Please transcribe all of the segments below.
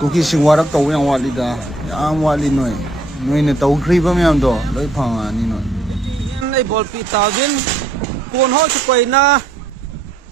Cookie sing warak tau yang wali da, yang wali noi ne tau kriba miyam do, loi phanga ni noi. Nei bol pi tawin, kun ho chukoi na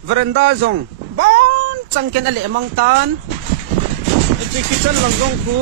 veranda zong, bon changken ale mang tan, kitchen lang zong ku,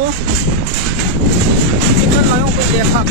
kitchen lang yung ku le khak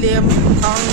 lem thang,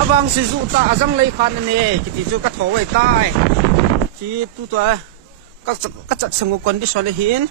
abang si zu ta azang lei khan ne, kiti chu ka thowai tai, chi tu to các chặt sang một con đi xóa hiến,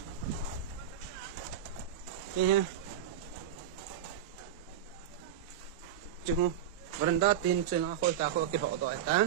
chung veranda tin trên nó khôi ta khôi cái họ đòi ta,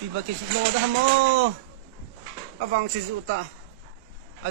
vì vậy cái lô đó mo, vàng sử dụng ta,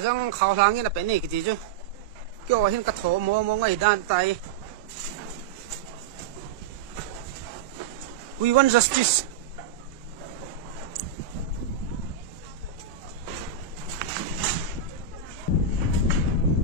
rằng khảo sáng như là cái này cái gì chứ, kiểu hiện cái thổ mo ngày đan tay, we want justice.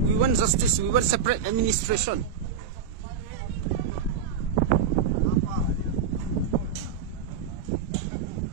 We want justice, we want separate administration.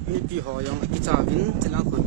Ni pi ho yang kita win telang kun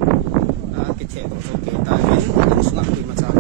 kita kita win yang sungai kui macam.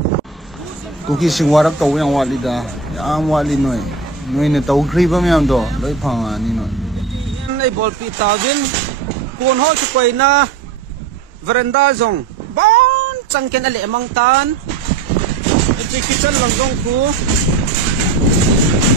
Cookie sing warak tau yang wali da, yang wali noi ne tau kriba miyam do, loi phanga ni noi. Nei bol pi tawin, kun ho chukoi na veranda zong, bon changken ale mang tan. Kitchen lang zong ku,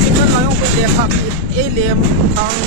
kitchen lang yung ku le khak lem thang,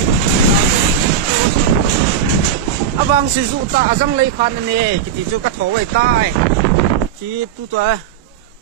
abang si zu ta azang lei khan ne, kiti chu ka thowai tai, chi tu to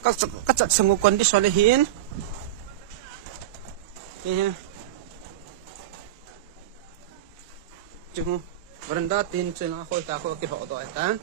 các chặt sang một con đi xóa hiến, chung veranda tin trên nó khôi ta khôi cái họ đòi ta.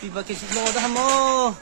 Vì vậy cái lô đó mo,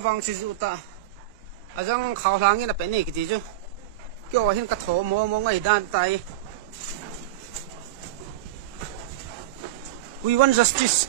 vàng sử dụng ta, rằng khảo sáng như là cái này cái gì chứ, kiểu hiện cái thổ mo ngày đan tay, we want justice.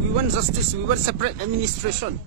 We want justice, we want separate administration.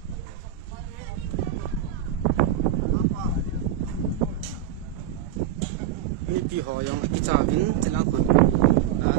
Ni pi ho yang kita win telang kun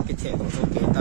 kita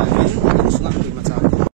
win yang sungai kui macam.